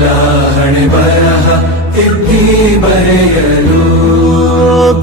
ಎಲ್ಲ ಹಣೆ ಬರಹ ತಿದ್ದಿ ಬರೆಯಲು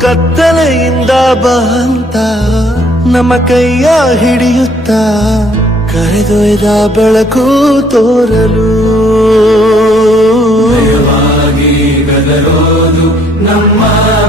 ಕತ್ತಲೆಯಿಂದ ಬಂತ ನಮ್ಮ ಕೈಯ ಹಿಡಿಯುತ್ತ ಕರೆದೊಯ್ದ ಬೆಳಕು ತೋರಲು ಭಯವಾಗಿ ಗದರೋದು ನಮ್ಮ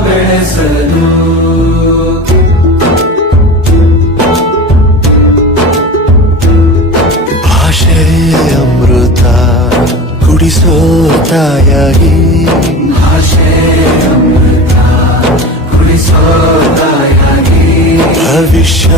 ಬೆಳೆಸಲು ಭಾಷೆ ಅಮೃತ ಕುಡಿಸೋ ತಾಯಾಗಿ ಭಾಷೆ ಅಮೃತ ಕುಡಿಸೋ ತಾಯಾಗಿ ಭವಿಷ್ಯ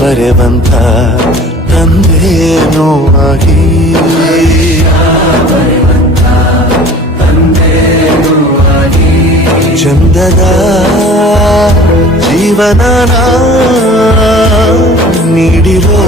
ಬರೆವಂತ ತಂದೇನೋ ಆಗಿ ತಂದೇನೂ ಆಗಿ ಚಂದದ ಜೀವನನ ನೀಡಿರೋ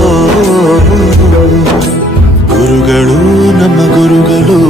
ಗುರುಗಳು ನಮ್ಮ ಗುರುಗಳು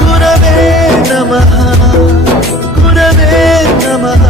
ಗುರವೇ ನಮಃ ಗುರವೇ ನಮಃ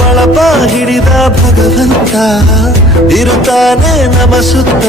ಬಳಪ ಹಿಡಿದ ಭಗವಂತ ಇರುತ್ತಾನೆ ನಮ ಸುತ್ತ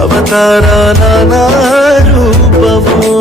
ಅವತಾರ ನಾನಾ ರೂಪವೋ